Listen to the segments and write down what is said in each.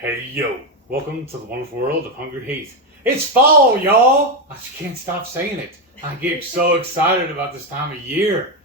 Hey yo, welcome to the wonderful world of Hungry Heath. It's fall, y'all! I just can't stop saying it. I get so excited about this time of year.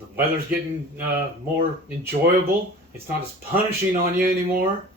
The weather's getting more enjoyable. It's not as punishing on you anymore.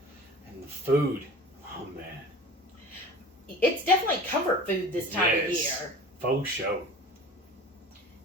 And the food, oh man. It's definitely comfort food this time of year. Faux show.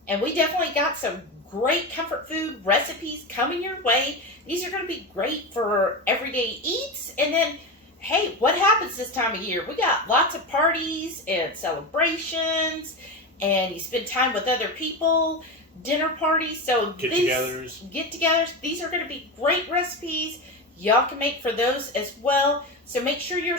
And we definitely got some great comfort food recipes coming your way. These are going to be great for everyday eats. And then, hey, what happens this time of year? We got lots of parties and celebrations, and you spend time with other people, dinner parties. So get-togethers. These are going to be great recipes. Y'all can make for those as well. So make sure you're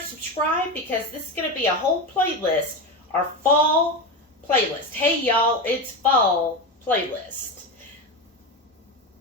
subscribed because this is going to be a whole playlist, our fall playlist. Hey, y'all, it's fall playlist.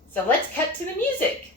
So let's cut to the music.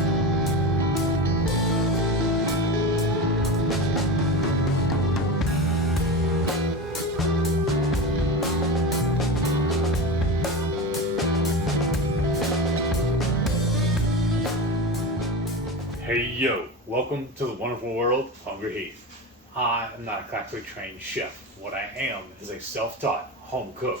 Hey yo, welcome to the wonderful world of Hungry Heath. I am not a classically trained chef. What I am is a self-taught home cook.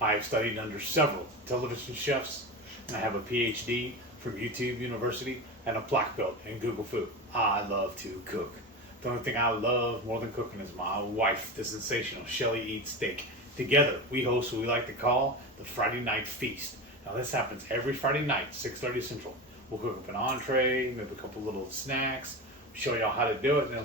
I have studied under several television chefs, and I have a PhD from YouTube University and a black belt in Google Food. I love to cook. The only thing I love more than cooking is my wife, the sensational Shelly Eats Steak. Together, we host what we like to call the Friday Night Feast. Now this happens every Friday night, 6:30 Central. We'll cook up an entree, maybe a couple little snacks, show y'all how to do it, and then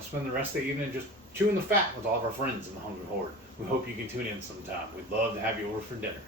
spend the rest of the evening just chewing the fat with all of our friends in the Hungry Horde. We hope you can tune in sometime. We'd love to have you over for dinner.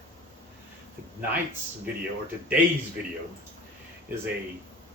Tonight's video, or today's video, is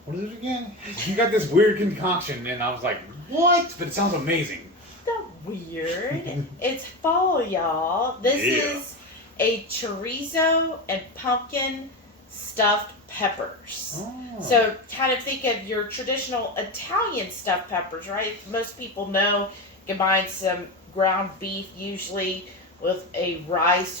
what is it again? You got this weird concoction, and I was like, what? But it sounds amazing. Not weird. It's fall, y'all. This is a chorizo and pumpkin stuffed peppers. Oh. So kind of think of your traditional Italian stuffed peppers, right? Most people know combine some ground beef usually with a rice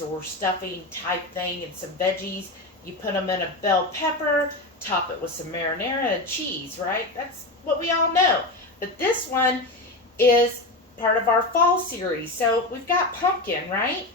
or stuffing type thing and some veggies. You put them in a bell pepper, top it with some marinara and cheese, right? That's what we all know. But this one is part of our fall series. So we've got pumpkin, right?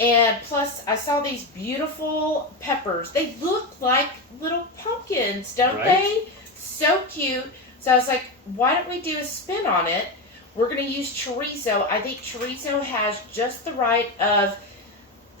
And plus, I saw these beautiful peppers. They look like little pumpkins, don't they? So cute. So I was like, why don't we do a spin on it? We're going to use chorizo. I think chorizo has just the right of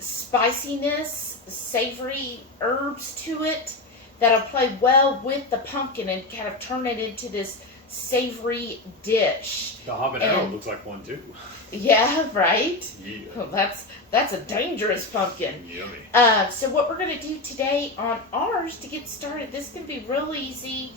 spiciness, savory herbs to it that'll play well with the pumpkin and kind of turn it into this savory dish. The habanero looks like one too. Yeah, right? Yeah. Well, that's a dangerous pumpkin. Yummy. So what we're going to do today on ours to get started, this can be real easy,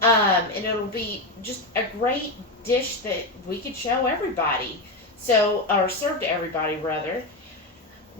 and it'll be just a great dish that we could show everybody. So, or serve to everybody, rather.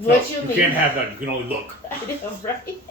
You can't have that. You can only look. I know, right?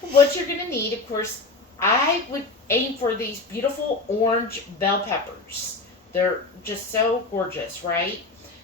What you're going to need, of course, I would aim for these beautiful orange bell peppers. They're just so gorgeous, right?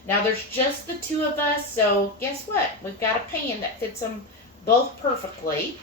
Now, there's just the two of us, so guess what? We've got a pan that fits them both perfectly,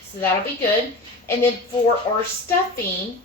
so that'll be good. And then for our stuffing,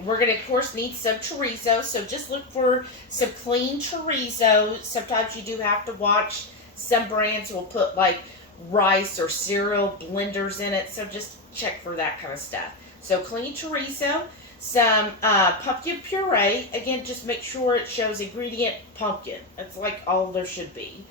we're going to, of course, need some chorizo, so just look for some clean chorizo. Sometimes you do have to watch. Some brands will put, like, rice or cereal blenders in it, so just check for that kind of stuff. So clean chorizo. Some pumpkin puree. Again, just make sure it shows ingredient pumpkin. That's like all there should be.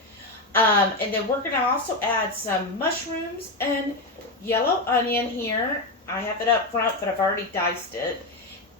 And then we're going to also add some mushrooms and yellow onion here. I have it up front, but I've already diced it.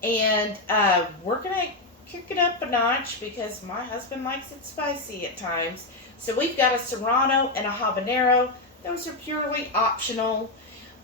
And we're going to kick it up a notch because my husband likes it spicy at times. So we've got a serrano and a habanero. Those are purely optional.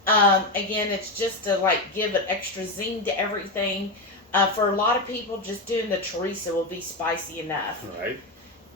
Again, it's just to give an extra zing to everything. For a lot of people, just doing the chorizo will be spicy enough. Right.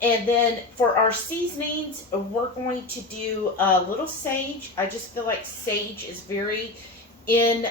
And then for our seasonings, we're going to do a little sage. I just feel like sage is very in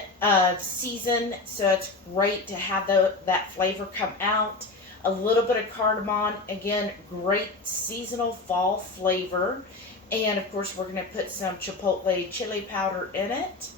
season, so it's great to have that flavor come out. a little bit of cardamom. Again, great seasonal fall flavor. And of course, we're going to put some chipotle chili powder in it.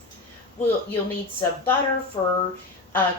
You'll need some butter for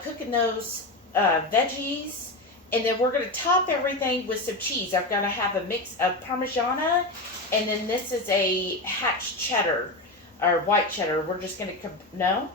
cooking those veggies. And then we're going to top everything with some cheese. I've got to have a mix of Parmigiana, and then this is a Hatch cheddar, or white cheddar. We're just going to, no?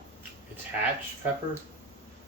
It's Hatch pepper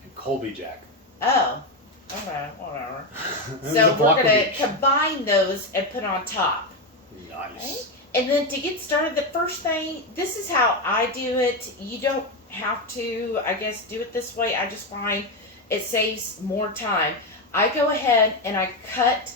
and Colby Jack. Oh, okay, whatever. There's So a we're block going of to each. combine those and put on top. Nice. Okay? And then to get started, the first thing, this is how I do it. You don't have to, I guess, do it this way. I just find it saves more time. I go ahead and I cut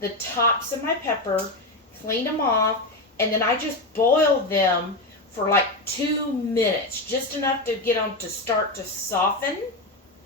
the tops of my pepper, clean them off, and then I just boil them for like 2 minutes, just enough to get them to start to soften.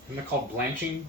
Isn't that called blanching?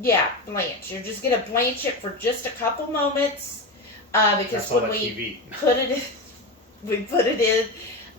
Yeah, blanch. You're just gonna blanch it for just a couple moments, because That's all when that we TV. put it in, we put it in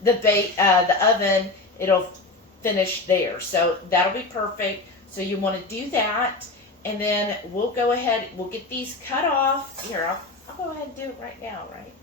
the oven, it'll finish there. So that'll be perfect. So you want to do that, and then we'll go ahead. We'll get these cut off. Here, I'll go ahead and do it right now, right?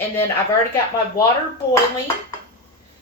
And then I've already got my water boiling,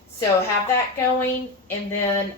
so have that going, and then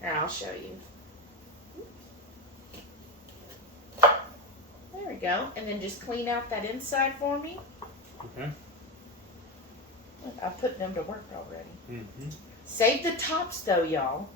here, I'll show you. There we go. And then just clean out that inside for me. Okay. Look, I put them to work already. Mm-hmm. Save the tops though, y'all.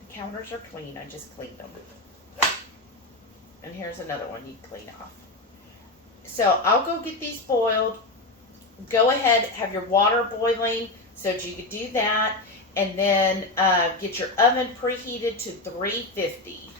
The counters are clean. I just cleaned them. And here's another one you clean off. So I'll go get these boiled. Go ahead, have your water boiling so that you can do that. And then get your oven preheated to 350.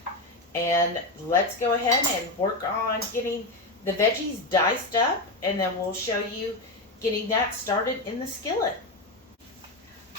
And let's go ahead and work on getting the veggies diced up, and then we'll show you getting that started in the skillet.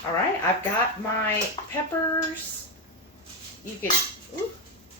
All right, I've got my peppers. You can, ooh,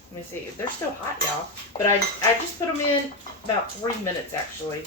let me see, they're still hot, y'all. But I just put them in about 3 minutes actually.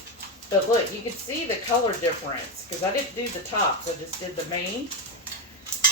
But look, you can see the color difference because I didn't do the tops, I just did the main.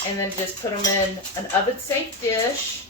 And then just put them in an oven safe dish.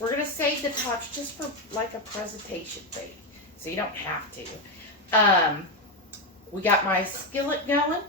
We're gonna save the tops just for like a presentation thing. So you don't have to. We got my skillet going.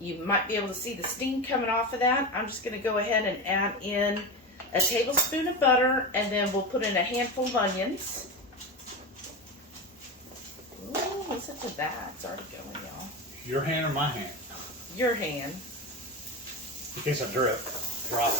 You might be able to see the steam coming off of that. I'm just going to go ahead and add in a tablespoon of butter, and then we'll put in a handful of onions. Ooh, listen to that. It's already going, y'all. Your hand or my hand? Your hand. In case I drop.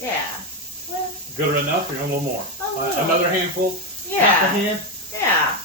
Yeah. Well, Good enough, or you want a little more? A little. Another handful? yeah. Half a hand? Yeah.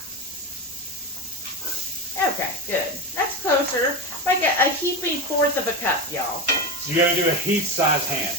Okay, good. That's closer. Like a heaping fourth of a cup, y'all. So you gotta do a heat size hand.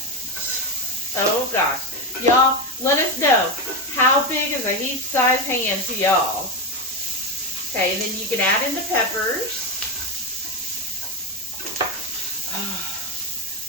Oh gosh. Y'all, let us know how big is a heat size hand to y'all. Okay, and then you can add in the peppers.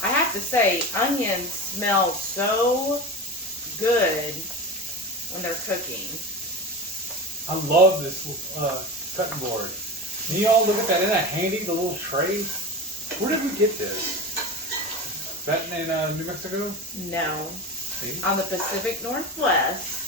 I have to say, onions smell so good when they're cooking. I love this cutting board. Can you all look at that? Isn't that handy, the little tray? Where did we get this? That in New Mexico? No. See? On the Pacific Northwest.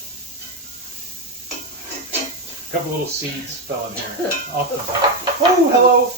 A couple little seeds fell in here. Off the top. Oh, hello!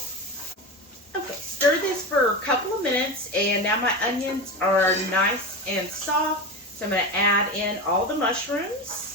Okay, stir this for a couple of minutes, and now my onions are nice and soft, so I'm going to add in all the mushrooms.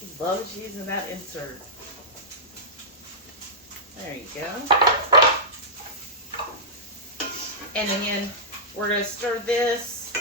He loves using that insert. There you go. And again, we're going to stir this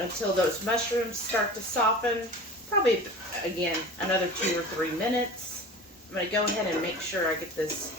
until those mushrooms start to soften. Probably, again, another 2 or 3 minutes. I'm going to go ahead and make sure I get this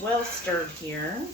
well stirred here.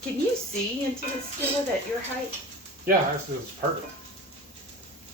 Can you see into the skillet at your height? Yeah, this is perfect.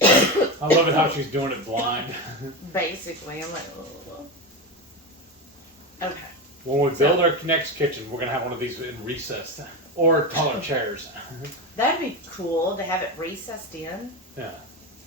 I love it how she's doing it blind. Basically, I'm like, oh. Okay. When we build our next kitchen, we're going to have one of these in recess. Or taller chairs. That'd be cool to have it recessed in. Yeah.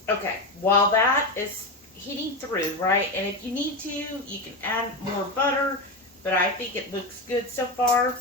Okay, while that is heating through, right? And if you need to, you can add more butter, but I think it looks good so far.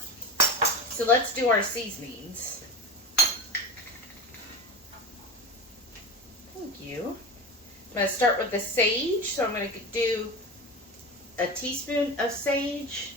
So let's do our seasonings. Thank you. I'm going to start with the sage. So I'm going to do a teaspoon of sage.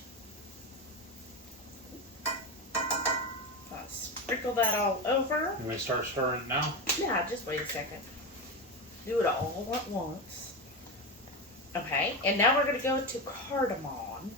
I'll sprinkle that all over. You may start stirring it now? Yeah, just wait a second. Do it all at once. Okay, and now we're going to go to cardamom.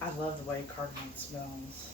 I love the way cardamom smells.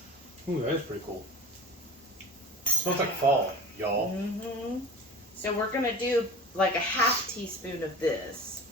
Ooh, that is pretty cool. It smells like fall, y'all. Mm-hmm. So we're going to do like a half teaspoon of this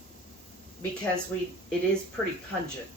because it is pretty pungent.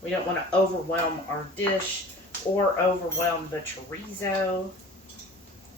We don't want to overwhelm our dish or overwhelm the chorizo.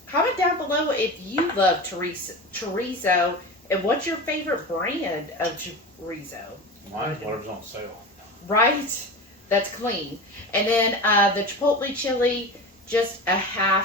Comment down below if you love chorizo and what's your favorite brand of chorizo. Mine's whatever's on sale. Right? That's clean. And then the chipotle chili, just a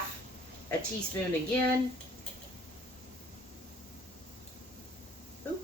teaspoon again. Ooh.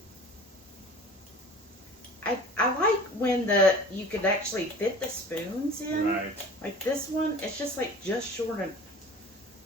I like when you could actually fit the spoons in. Right. Like this one, it's just like just short of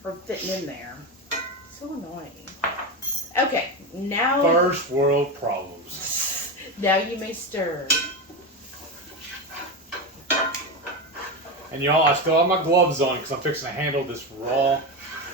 from fitting in there. So annoying. Okay, now First world problems. now you may stir. And y'all, I still have my gloves on because I'm fixing to handle this raw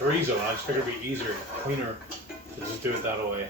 chorizo. And I just figured it'd be easier, cleaner to just do it that way.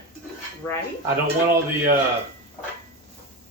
Right? I don't want all the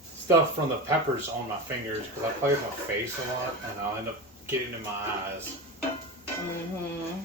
stuff from the peppers on my fingers because I play with my face a lot and I'll end up getting in my eyes. Mm-hmm.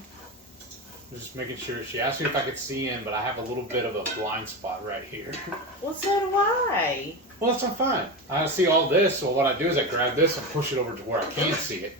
Just making sure. She asked me if I could see in, but I have a little bit of a blind spot right here. Well, so do I. Well, that's fine. I see all this, so what I do is I grab this and push it over to where I can see it.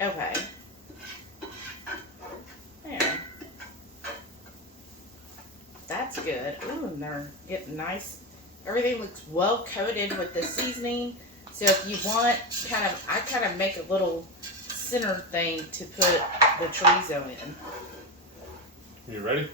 Okay. There. That's good. Ooh, and they're getting nice. Everything looks well coated with the seasoning. So if you want, I kind of make a little center thing to put the chorizo in. You ready?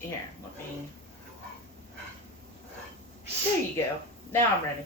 Here, let me. There you go. Now I'm ready.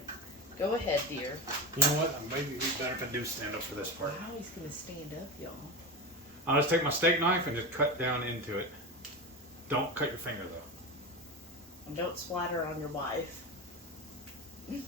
Go ahead, dear. You know what? Maybe it'd be better if I do stand up for this part. Wow, he's gonna stand up, y'all. I'll just take my steak knife and just cut down into it. Don't cut your finger though. And don't splatter on your wife. Mmm.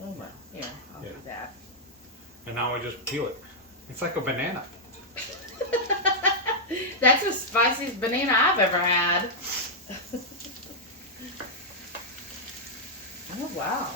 Oh well, here, I'll do that. And now I just peel it. It's like a banana. That's the spiciest banana I've ever had. Oh wow.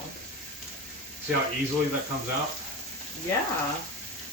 See how easily that comes out? Yeah.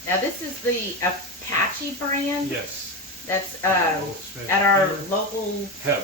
Now this is the Apache brand. Yes. That's at our local Heb.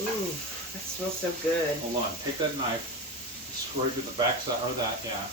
Ooh, that smells so good. Hold on. Take that knife. Scrape at the back side, or that, yeah.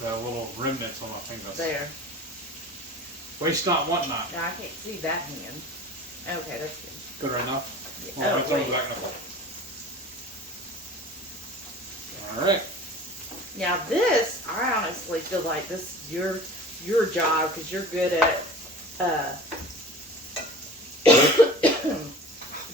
That little remnants on my fingers. There. Waste not, want not. Now I can't see that hand. Okay, that's good. Good right enough? Yeah. Well, right there on Wait. the back knuckle. Alright. Now this, I honestly feel like this is your job because you're good at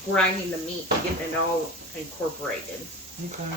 grinding the meat and getting it all incorporated. Okay.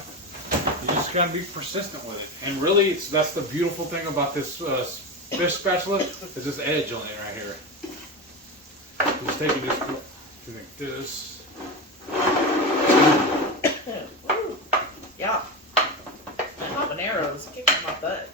You just gotta be persistent with it. And really, that's the beautiful thing about this fish spatula, is this edge on it right here. Just taking this, like this. Ooh, yeah. That habanero is kicking my butt.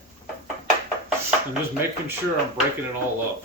And just making sure I'm breaking it all up.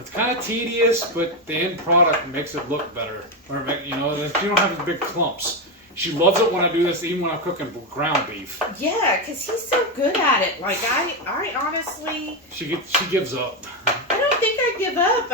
It's kind of tedious, but the end product makes it look better. Or you know, you don't have these big clumps. She loves it when I do this, even when I'm cooking ground beef. Yeah, because he's so good at it. Like, I honestly... She gives up. I don't think I give up.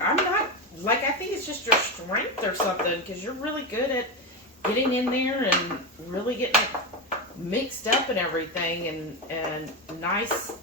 I'm not... Like, I think it's just your strength or something, because you're really good at getting in there and really getting it mixed up and everything, and nice,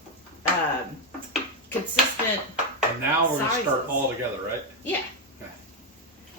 consistent And now we're going to start sizes. all together, right? Yeah. Okay.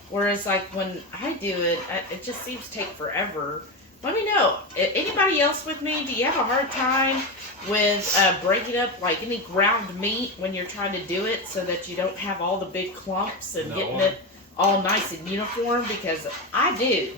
Whereas, like, when I do it, it just seems to take forever Let me know. Anybody else with me? Do you have a hard time with breaking up like any ground meat when you're trying to do it so that you don't have all the big clumps and getting it all nice and uniform? Because I do.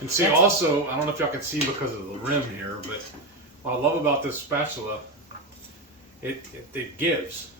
And see, also, I don't know if y'all can see because of the rim here, but what I love about this spatula, it gives.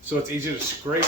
So it's easy to scrape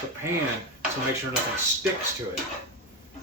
the pan to make sure nothing sticks to it.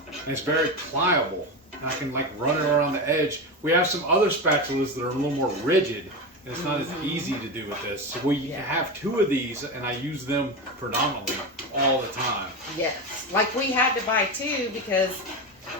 And it's very pliable. And I can like run it around the edge. We have some other spatulas that are a little more rigid, and it's not as easy to do with this. So we have 2 of these, and I use them predominantly all the time. Yes. Like we had to buy 2 because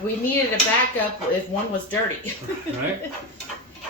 we needed a backup if one was dirty. Right?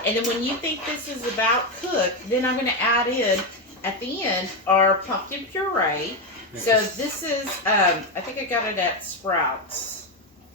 And then when you think this is about cooked, then I'm going to add in at the end our pumpkin puree. So this is, I think I got it at Sprouts.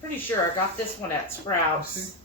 Pretty sure I got this one at Sprouts.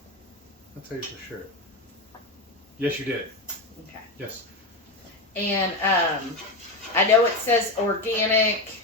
I'll tell you for sure. Yes, you did. Okay. Yes. And I know it says organic.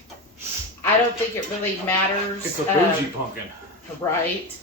I don't think it really matters. It's a bougie pumpkin. Right.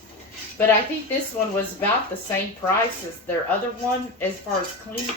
But I think this one was about the same price as their other one as far as clean,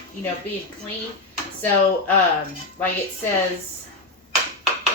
being clean. So, like it says,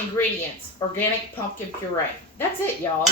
ingredients, organic pumpkin puree. That's it, y'all.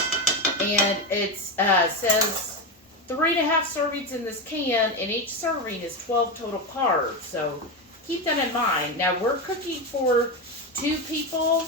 And it says 3.5 servings in this can, and each serving is 12 total carbs. So keep that in mind. Now we're cooking for 2 people,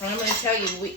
and I'm going to tell you,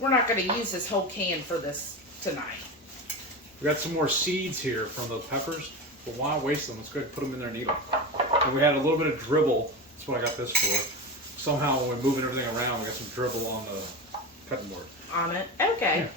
we're not going to use this whole can for this tonight. We got some more seeds here from the peppers, but why waste them? Let's go ahead and put them in their needle. And we had a little bit of dribble. That's what I got this for. Somehow when we're moving everything around, we got some dribble on the cutting board. On it? Okay. Yeah.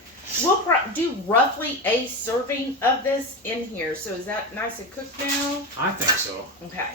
We'll do roughly a serving of this in here. So is that nice and cooked now? I think so. Okay.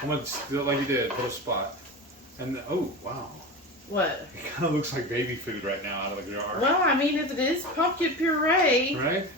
I'm going to do it like you did. Put a spot. And, oh, wow. What? It kind of looks like baby food right now out of the jar. Well, I mean, if it is pumpkin puree. Right?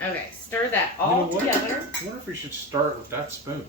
Okay, stir that all together. I wonder if we should start with that spoon.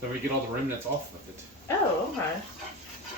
Then we get all the remnants off of it. Oh, okay.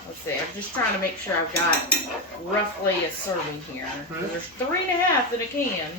Let's see. I'm just trying to make sure I've got roughly a serving here. Right. There's 3.5 in a can.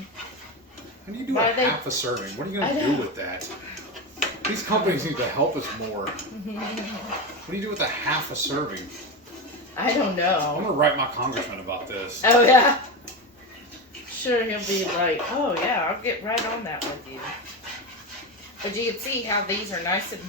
How do you do half a serving? What are you going to do with that? These companies need to help us more. What do you do with a half a serving? I don't I'm know. going to write my congressman about this. Oh, yeah. Sure, he'll be like, oh, yeah, I'll get right on that with you. But you can see how these are nice and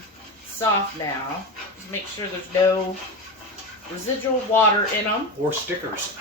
soft now. Just make sure there's no residual water in them. Or stickers.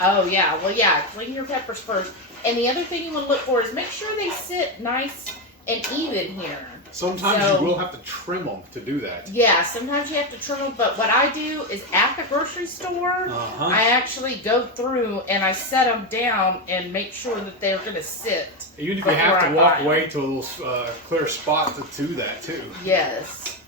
Oh, yeah. Well, yeah, clean your peppers first. And the other thing you want to look for is make sure they sit nice and even here. Sometimes you will have to trim them to do that. Yeah, sometimes you have to trim them, but what I do is at the grocery store, I actually go through and I set them down and make sure that they're going to sit. Even if you have to walk away to a little clear spot to do that too. Yes.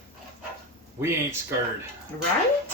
We ain't scared. Right?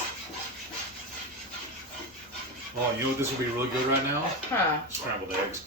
Oh, you know what this would be really good right now? Huh. Scrambled eggs.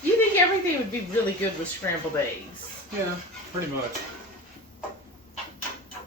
You think everything would be really good with scrambled eggs? Yeah, pretty much.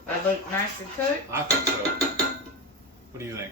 That look nice and cooked? I think so. What do you think?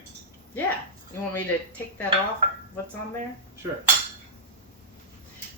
Yeah. You want me to take that off? What's on there? Sure.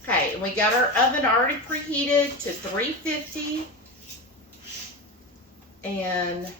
Okay, and we got our oven already preheated to 350. And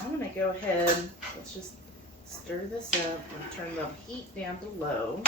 I'm going to go ahead, let's just stir this up and turn the heat down to low.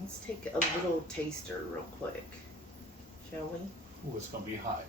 Let's take a little taster real quick, shall we? Ooh, it's going to be hot.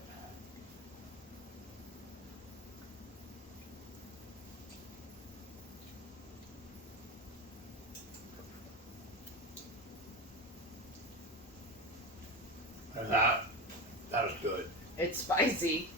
That was good. It's spicy.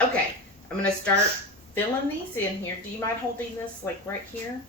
Okay, I'm going to start filling these in here. Do you mind holding this like right here?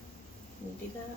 Can you do that?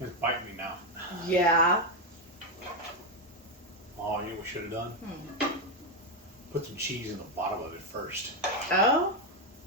It's biting me now. Yeah. Oh, you know what we should have done? Put some cheese in the bottom of it first. Oh?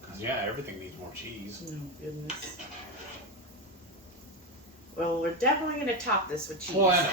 Because, yeah, everything needs more cheese. Oh, goodness. Well, we're definitely going to top this with cheese. Well, I know.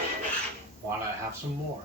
why not have some more?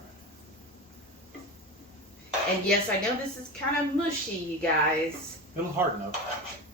And yes, I know this is kind of mushy, you guys. It'll harden up.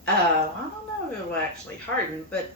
I don't know if it will actually harden, but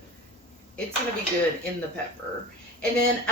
it's going to be good in the pepper. And then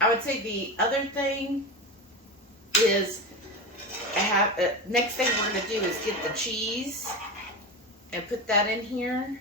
I would say the other thing is next thing we're going to do is get the cheese and put that in here.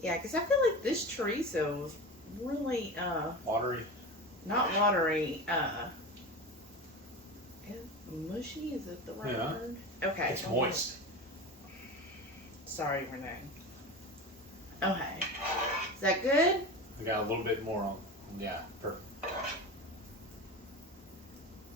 Yeah, because I feel like this chorizo is really Watery. not watery. Mushy, is that the right word? Okay. It's moist. Sorry, Renee. Okay. Is that good? I got a little bit more on. Yeah, perfect.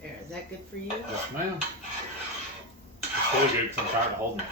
There, is that good for you? Yes, ma'am. It's really good because I'm tired of holding it.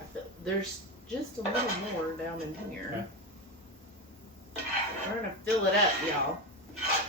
I feel there's just a little more down in here. Okay. We're gonna fill it up, y'all.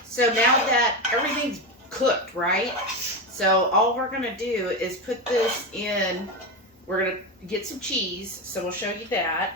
So now that everything's cooked, right? So all we're gonna do is put this in. We're gonna get some cheese, so we'll show you that.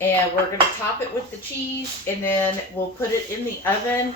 And we're gonna top it with the cheese, and then we'll put it in the oven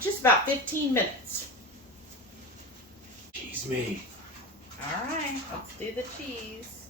just about 15 minutes. Cheese me. All right, let's do the cheese.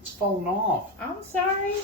It's falling off. I'm sorry.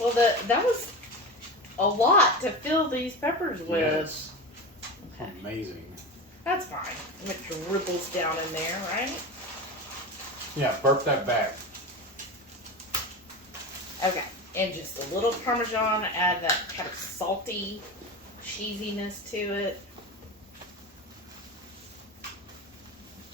Well, that was a lot to fill these peppers with. Yes. Okay. Amazing. That's fine. It dribbles down in there, right? Yeah, burp that back. Okay. And just a little Parmesan, add that kind of salty cheesiness to it.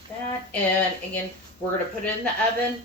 That, and again, we're going to put it in the oven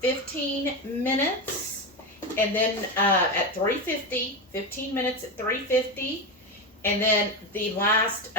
15 minutes, and then at 350, 15 minutes at 350, and then the last,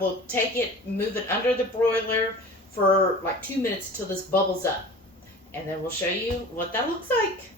we'll take it, move it under the broiler for like 2 minutes till this bubbles up, and then we'll show you what that looks like.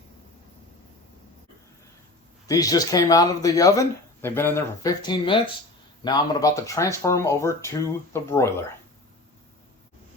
These just came out of the oven. They've been in there for 15 minutes. Now I'm about to transfer them over to the broiler.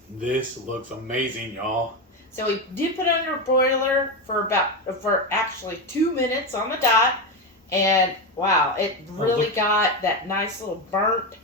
This looks amazing, y'all. So we did put it under a broiler for actually 2 minutes on the dot, and wow, it really got that nice little burnt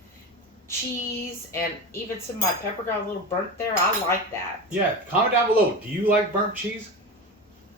cheese, and even some of my pepper got a little burnt there. I like that. Yeah, comment down below. Do you like burnt cheese?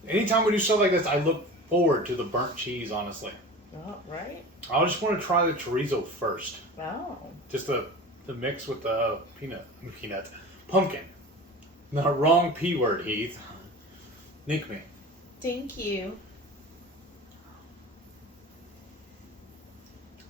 Anytime we do stuff like this, I look forward to the burnt cheese, honestly. Oh, right. I just want to try the chorizo first. Oh. Just the mix with the pumpkin. The wrong P word, Heath. Nick me. Thank you.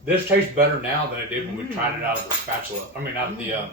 This tastes better now than it did when we tried it out of the spatula. I mean, out of the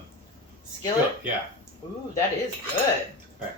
skillet. Yeah. Ooh, that is good. Okay.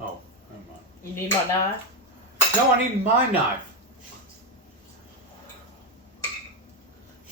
Oh, never mind. You need my knife? No, I need my knife.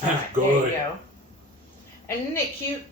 That's Right, good. there you go. And isn't it cute?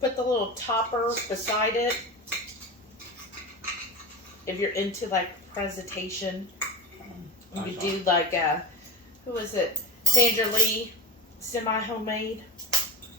Put the little topper beside it. If you're into like presentation, you could do like who was it? Sandra Lee, semi-homemade.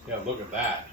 Yeah, look at that.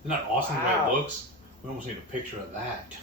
Isn't that awesome the way Wow. it looks? We almost need a picture of that.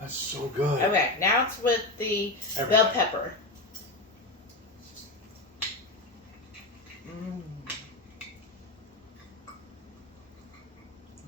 That's so good. Okay, now it's with the Everything. bell pepper.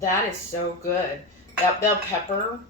That is so good. That bell pepper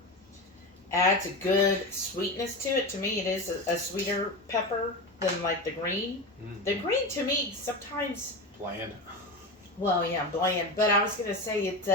adds a good sweetness to it. To me, it is a sweeter pepper than like the green. Mm-hmm. The green to me sometimes, Bland. well, yeah, bland. But I was gonna say it's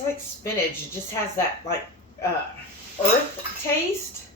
like spinach. It just has that like earth taste.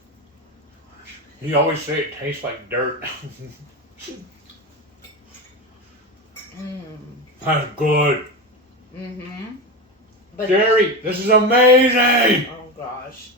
You always say it tastes like dirt. That's good. But Jerry, this is amazing. oh gosh,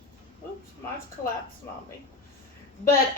oops, mine's collapsing on me. But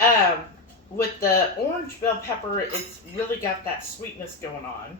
with the orange bell pepper, it's really got that sweetness going on.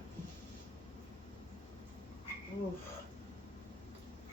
Oof.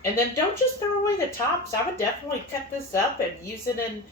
And then don't just throw away the tops. I would definitely cut this up and use it in,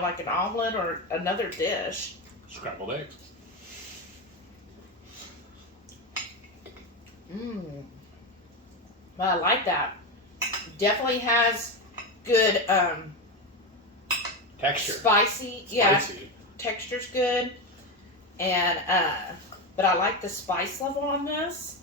like an omelet or another dish. Scrambled eggs. Well, I like that. Definitely has good Texture. Spicy. Yeah. Spicy. Texture's good. And, but I like the spice level on this.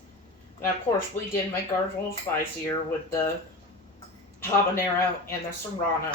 And of course, we did make ours a little spicier with the habanero and the serrano.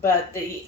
But the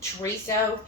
chorizo,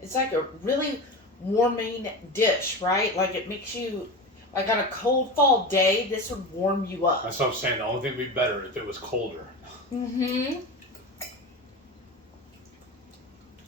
it's like a really warming dish, right? Like it makes you, like on a cold fall day, this would warm you up. That's what I'm saying. The only thing would be better if it was colder. Mm-hmm.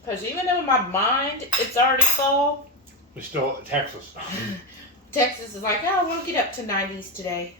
Because even though in my mind it's already fall, We're still Texas. Texas is like, oh, we'll get up to 90s today.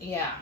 Yeah,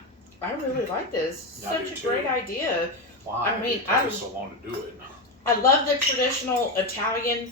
I really like this. I do Such a too. great idea. Why? I mean, It took us so long to do it. I love the traditional Italian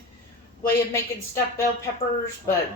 way of making stuffed bell peppers, but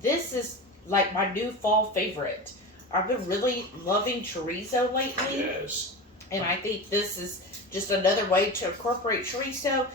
this is like my new fall favorite. I've been really loving chorizo lately. Yes. And I think this is just another way to incorporate chorizo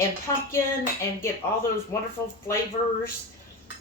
and pumpkin and get all those wonderful flavors.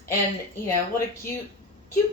And, you know, what a cute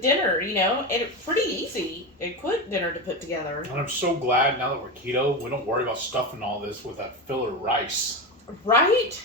dinner, you know, and it's pretty easy and quick dinner to put together. And I'm so glad now that we're keto, we don't worry about stuffing all this with that filler rice. Right?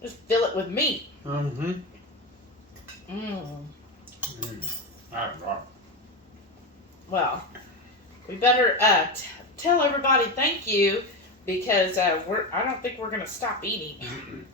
Just fill it with meat. Mm-hmm. Well, we better tell everybody thank you because I don't think we're gonna stop eating.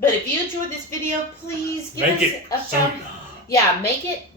But if you enjoyed this video, please give us a thumb. Yeah,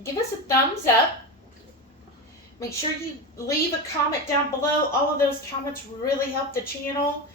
give us a thumbs up. Make sure you leave a comment down below. All of those comments really help the channel,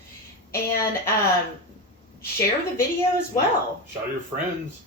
and share the video as well. Show your friends.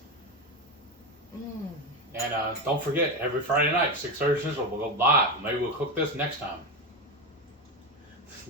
And don't forget, every Friday night, 6:30 Central, we'll go live. Maybe we'll cook this next time.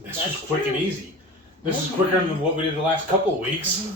This is quick and easy. This is quicker than what we did the last couple of weeks.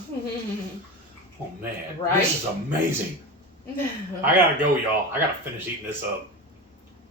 Oh man, this is amazing. I gotta go, y'all. I gotta finish eating this up.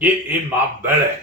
Get in my belly.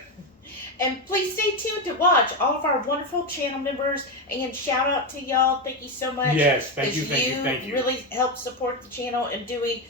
And please stay tuned to watch all of our wonderful channel members, and shout out to y'all. Thank you so much. Yes, thank you. You really help support the channel and doing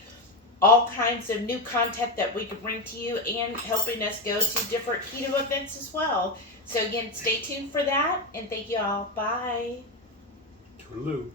all kinds of new content that we can bring to you, and helping us go to different keto events as well. So again, stay tuned for that, and thank you all. Bye. Toodaloo.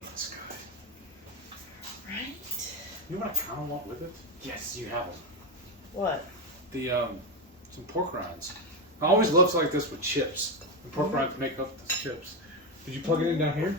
That's good. Right? You know what I kind of want with it? Yes, you have them. What? The some pork rinds. I always love like this with chips. And pork rinds make up the chips. Did you plug it in down here?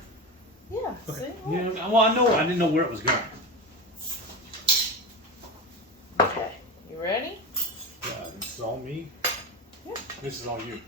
Yeah. Okay. See? Yeah. Well, I know. I didn't know where it was going. Okay. You ready? Yeah. This is all me. Yeah. This is all you.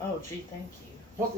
Oh, gee, thank you. What?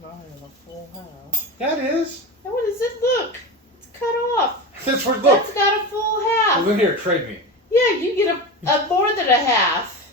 Not in a full house. That is. Now, what does it look? It's cut off. That's for look. That's got a full half. Well, then here, trade me. Yeah, you get a more than a half.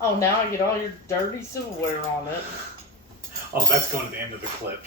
Oh, now I get all your dirty silverware on it. Oh, that's going to the end of the clip.